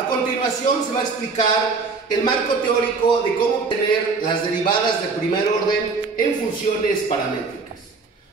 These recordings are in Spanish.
A continuación se va a explicar el marco teórico de cómo obtener las derivadas de primer orden en funciones paramétricas.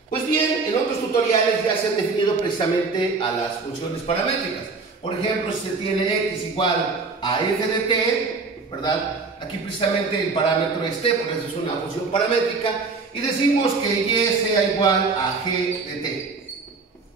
Pues bien, en otros tutoriales ya se han definido precisamente a las funciones paramétricas. Por ejemplo, si se tiene x igual a f de t, ¿verdad? Aquí precisamente el parámetro es t, porque eso es una función paramétrica, y decimos que y sea igual a g de t.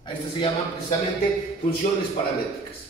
A esto se llaman precisamente funciones paramétricas.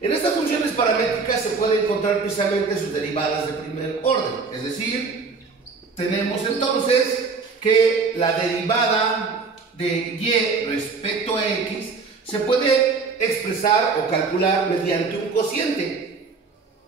En estas funciones paramétricas se pueden encontrar precisamente sus derivadas de primer orden. Es decir, tenemos entonces que la derivada de y respecto a x se puede expresar o calcular mediante un cociente,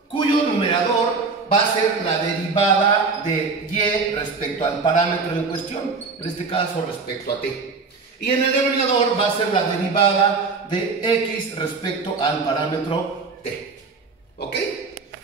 cuyo numerador va a ser la derivada de y respecto al parámetro en cuestión, en este caso respecto a t. Y en el denominador va a ser la derivada de x respecto al parámetro t. ¿Ok?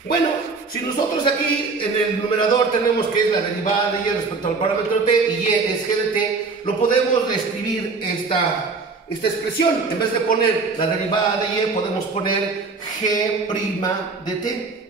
Bueno, si nosotros aquí en el numerador tenemos que es la derivada de y respecto al parámetro t y y es g de t, lo podemos describir esta expresión. En vez de poner la derivada de y, podemos poner g' de t.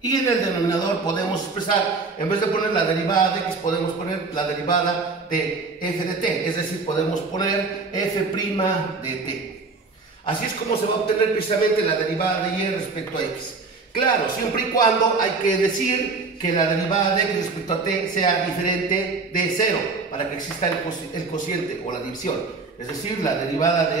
Y en el denominador podemos expresar, en vez de poner la derivada de x, podemos poner la derivada de f de t, es decir, podemos poner f' de t. Así es como se va a obtener precisamente la derivada de y respecto a x. Claro, siempre y cuando hay que decir que la derivada de x respecto a t sea diferente de 0, para que exista el cociente o la división. Es decir, la derivada de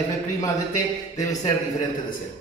f' de t debe ser diferente de 0.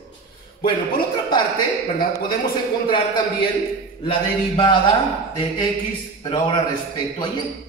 Bueno, por otra parte, ¿verdad? Podemos encontrar también la derivada de x, pero ahora respecto a y.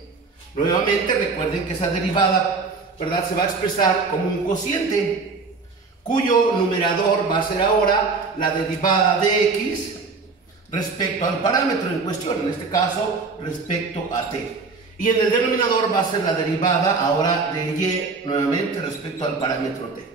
Nuevamente, recuerden que esa derivada, ¿verdad?, se va a expresar como un cociente, cuyo numerador va a ser ahora la derivada de x respecto al parámetro en cuestión, en este caso, respecto a t. Y en el denominador va a ser la derivada ahora de y, nuevamente, respecto al parámetro t.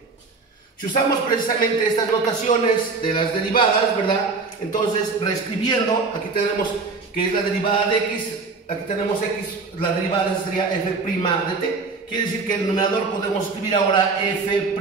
Si usamos precisamente estas notaciones de las derivadas, ¿verdad? Entonces, reescribiendo, aquí tenemos que es la derivada de x, aquí tenemos x, la derivada sería f' de t. Quiere decir que en el numerador podemos escribir ahora f'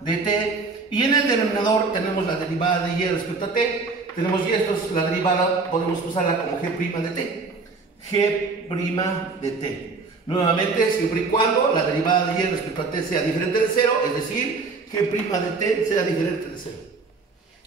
de t, y en el denominador tenemos la derivada de y respecto a t. Tenemos y esto es la derivada, podemos usarla como g' de t. g' de t. Nuevamente, siempre y cuando la derivada de y respecto a t sea diferente de 0, es decir, g' de t sea diferente de 0.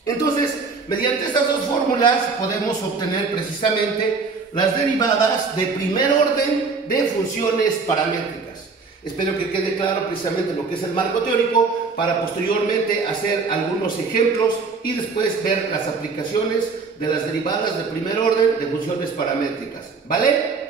Entonces, mediante estas dos fórmulas podemos obtener precisamente las derivadas de primer orden de funciones paramétricas. Espero que quede claro precisamente lo que es el marco teórico para posteriormente hacer algunos ejemplos y después ver las aplicaciones de las derivadas de primer orden de funciones paramétricas. ¿Vale?